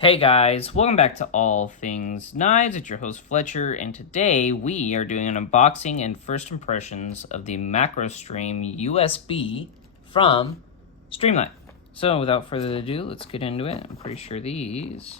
Hey guys, welcome back to All Things Knives. It's your host Fletcher, and today we are doing an unboxing and first impressions of the Macrostream USB from Streamlight. So without further ado, let's get into it. I'm pretty sure these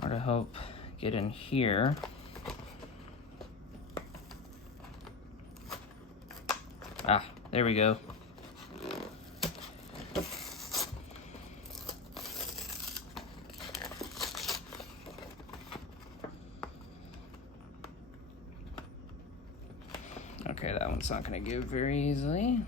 are to help get in here. Ah, there we go. Okay, that one's not going to give very easily.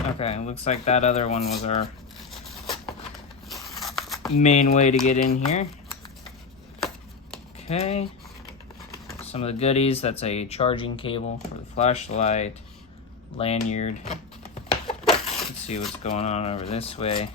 Okay, looks like that other one was our main way to get in here. Okay. Some of the goodies, that's a charging cable for the flashlight, lanyard. Let's see what's going on over this way.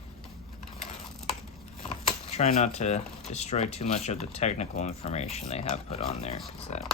Try not to destroy too much of the technical information they have put on there, because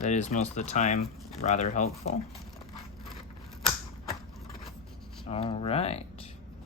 that is most of the time rather helpful. All right,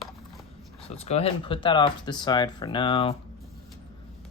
so let's go ahead and put that off to the side for now.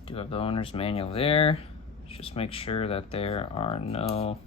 Do have the owner's manual there. Let's just make sure that there are no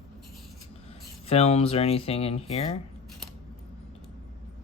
films or anything in here.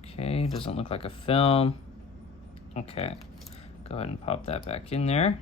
Okay, doesn't look like a film. Okay. Go ahead and pop that back in there.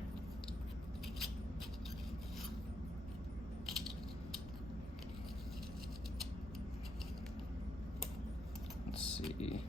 Let's see.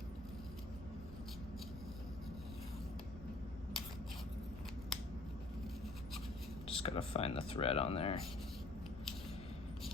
Just gotta find the thread on there.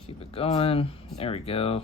Keep it going. There we go.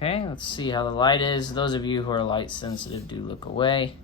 Okay, let's see how the light is. Those of you who are light sensitive, do look away.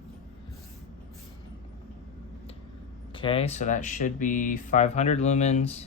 Okay, so that should be 500 lumens.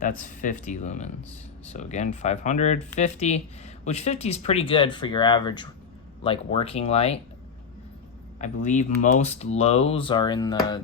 That's 50 lumens. So again, 500, 50, which 50 is pretty good for your average, like, working light. I believe most lows are in the,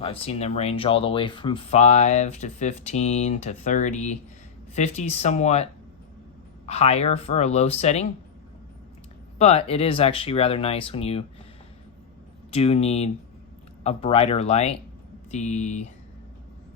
I've seen them range all the way from 5 to 15 to 30. 50 is somewhat higher for a low setting, but it is actually rather nice when you do need a brighter light. The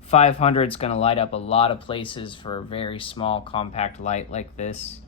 500 is going to light up a lot of places for a very small compact light like this,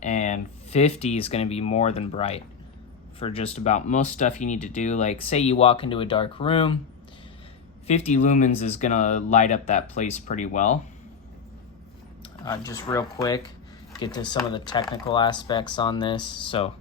and 50 is going to be more than bright for just about most stuff you need to do. Like, say you walk into a dark room, 50 lumens is going to light up that place pretty well. Just real quick, get to some of the technical aspects on this. So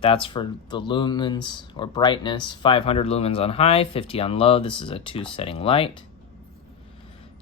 that's for the lumens or brightness. 500 lumens on high, 50 on low. This is a 2-setting light.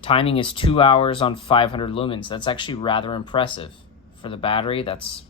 Timing is 2 hours on 500 lumens. That's actually rather impressive for the battery. That's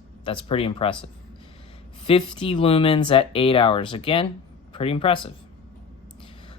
pretty impressive. 50 lumens at 8 hours. Again, pretty impressive.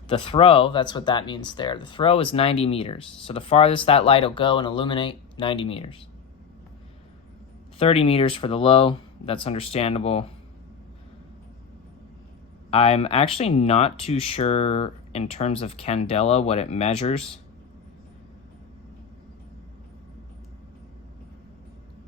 The throw, that's what that means there. The throw is 90 meters. So the farthest that light will go and illuminate, 90 meters. 30 meters for the low, that's understandable. I'm actually not too sure in terms of candela what it measures.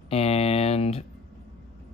And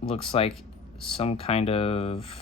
looks like some kind of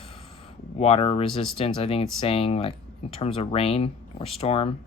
water resistance. I think it's saying, like, in terms of rain or storm.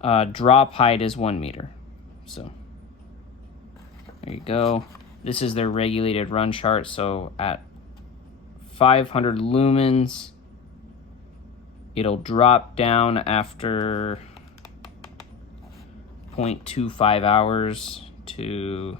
Drop height is 1 meter. So there you go. This is their regulated run chart. So at 500 lumens, it'll drop down after 0.25 hours to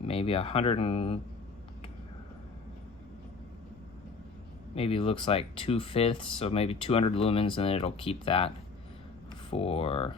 maybe 100 and maybe looks like 2/5, so maybe 200 lumens, and then it'll keep that for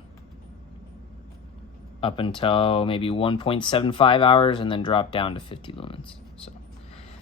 up until maybe 1.75 hours and then drop down to 50 lumens. So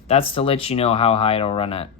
that's to let you know how high it'll run at,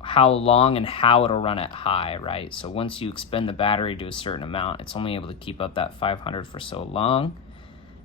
how long and how it'll run at high, right? So once you expend the battery to a certain amount, it's only able to keep up that 500 for so long,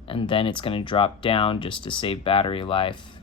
and then it's going to drop down just to save battery life,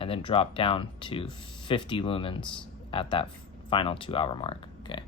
and then drop down to 50 lumens at that final 2 hour mark. Okay.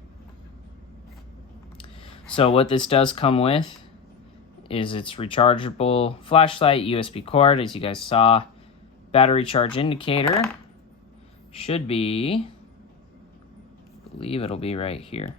So what this does come with is its rechargeable flashlight, USB cord, as you guys saw. Battery charge indicator should be, I believe it'll be right here.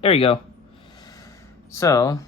There you go. So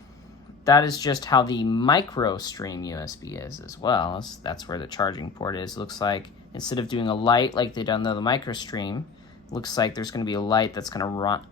that is just how the Macrostream USB is as well. That's where the charging port is. Looks like instead of doing a light like they done the Macrostream, looks like there's going to be a light that's going to run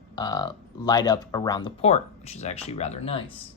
light up around the port, which is actually rather nice.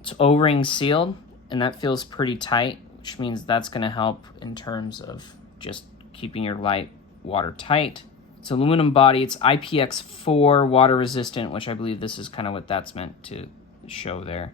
It's O-ring sealed, and that feels pretty tight, which means that's going to help in terms of just keeping your light watertight. It's aluminum body. It's IPX4 water resistant, which I believe this is kind of what that's meant to show there.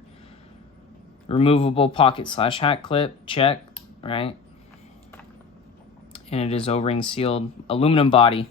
Removable pocket/hat clip, check, right? And it is O-ring sealed. Aluminum body.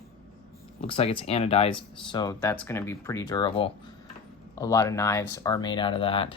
Looks like it's anodized, so that's going to be pretty durable. A lot of knives are made out of that.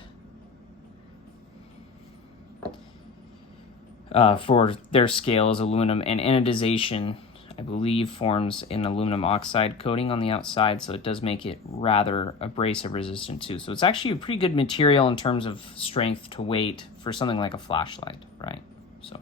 For their scale is aluminum, and anodization, I believe, forms an aluminum oxide coating on the outside, so it does make it rather abrasive resistant too. So it's actually a pretty good material in terms of strength to weight for something like a flashlight, right? So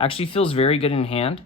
actually feels very good in hand.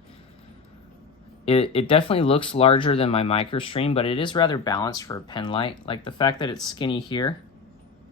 It definitely looks larger than my Macrostream, but it is rather balanced for a pen light. Like the fact that it's skinny here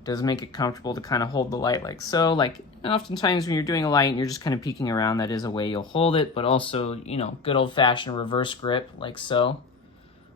does make it comfortable to kind of hold the light like so. Like oftentimes when you're doing a light and you're just kind of peeking around, that is a way you'll hold it, but also, you know, good old-fashioned reverse grip like so.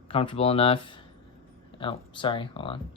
Comfortable enough. Oh, sorry, hold on.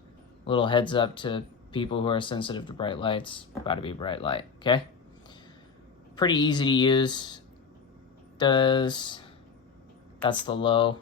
A little heads up to people who are sensitive to bright lights. About to be bright light, okay? Pretty easy to use. That's the low,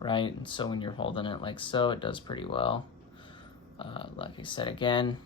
right? And so when you're holding it like so, it does pretty well. Like I said again,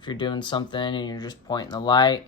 if you're doing something and you're just pointing the light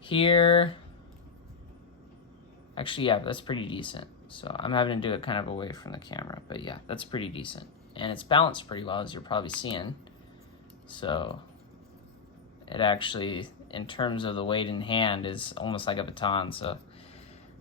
here, actually, yeah, that's pretty decent. So I'm having to do it kind of away from the camera, but yeah, that's pretty decent. And it's balanced pretty well, as you're probably seeing. So it actually, in terms of the weight in hand, is almost like a baton. So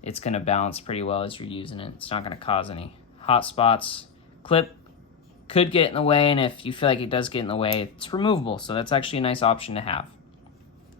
it's going to balance pretty well as you're using it. It's not going to cause any hot spots. Clip could get in the way, and if you feel like it does get in the way, it's removable. So that's actually a nice option to have.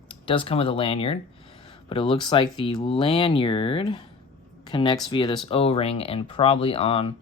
It does come with a lanyard, but it looks like the lanyard connects via this O-ring and probably on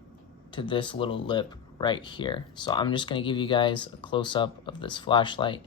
to this little lip right here. So I'm just going to give you guys a close-up of this flashlight.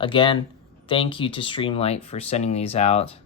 Again, thank you to Streamlight for sending these out.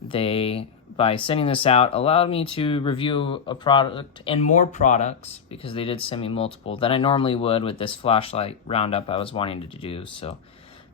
They, by sending this out, allowed me to review a product and more products, because they did send me multiple, than I normally would with this flashlight roundup I was wanting to do. So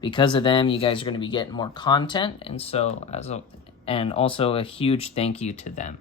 because of them, you guys are going to be getting more content, and so and also a huge thank you to them.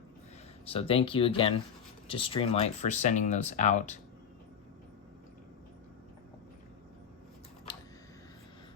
So thank you again to Streamlight for sending those out.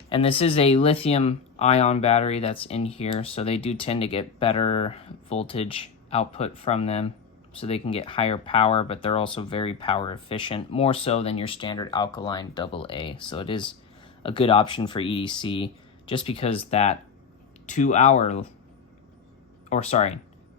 And this is a lithium-ion battery that's in here, so they do tend to get better voltage output from them, so they can get higher power, but they're also very power efficient, more so than your standard alkaline AA. So it is a good option for EDC, just because that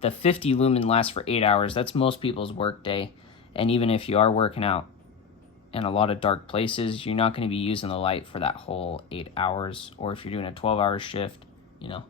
the 50 lumen lasts for 8 hours. That's most people's work day, and even if you are working out in a lot of dark places, you're not going to be using the light for that whole 8 hours. Or if you're doing a 12-hour shift, you know,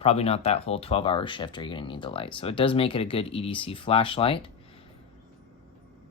probably not that whole 12-hour shift are you going to need the light. So it does make it a good EDC flashlight.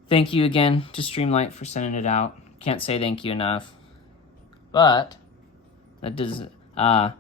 Thank you again to Streamlight for sending it out. Can't say thank you enough. But that does not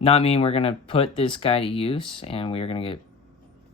mean we're going to put this guy to use, and we're going to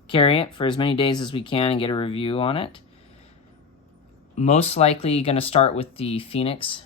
carry it for as many days as we can and get a review on it. Most likely going to start with the Phoenix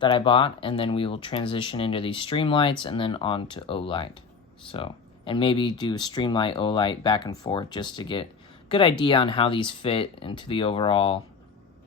that I bought, and then we will transition into these Streamlights and then on to O-Light. So, and maybe do Streamlight, O-Light back and forth, just to get a good idea on how these fit into the overall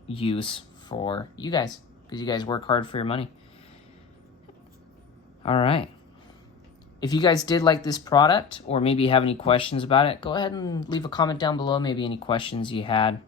use for you guys, because you guys work hard for your money. All right. If you guys did like this product, or maybe have any questions about it, go ahead and leave a comment down below, maybe any questions you had.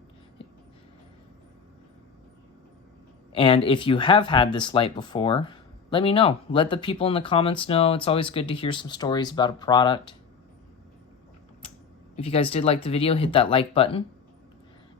And if you have had this light before, let me know. Let the people in the comments know. It's always good to hear some stories about a product. If you guys did like the video, hit that like button.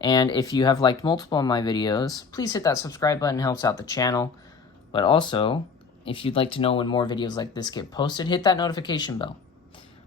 And if you have liked multiple of my videos, please hit that subscribe button, it helps out the channel. But also, if you'd like to know when more videos like this get posted, hit that notification bell.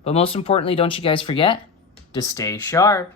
But most importantly, don't you guys forget to stay sharp.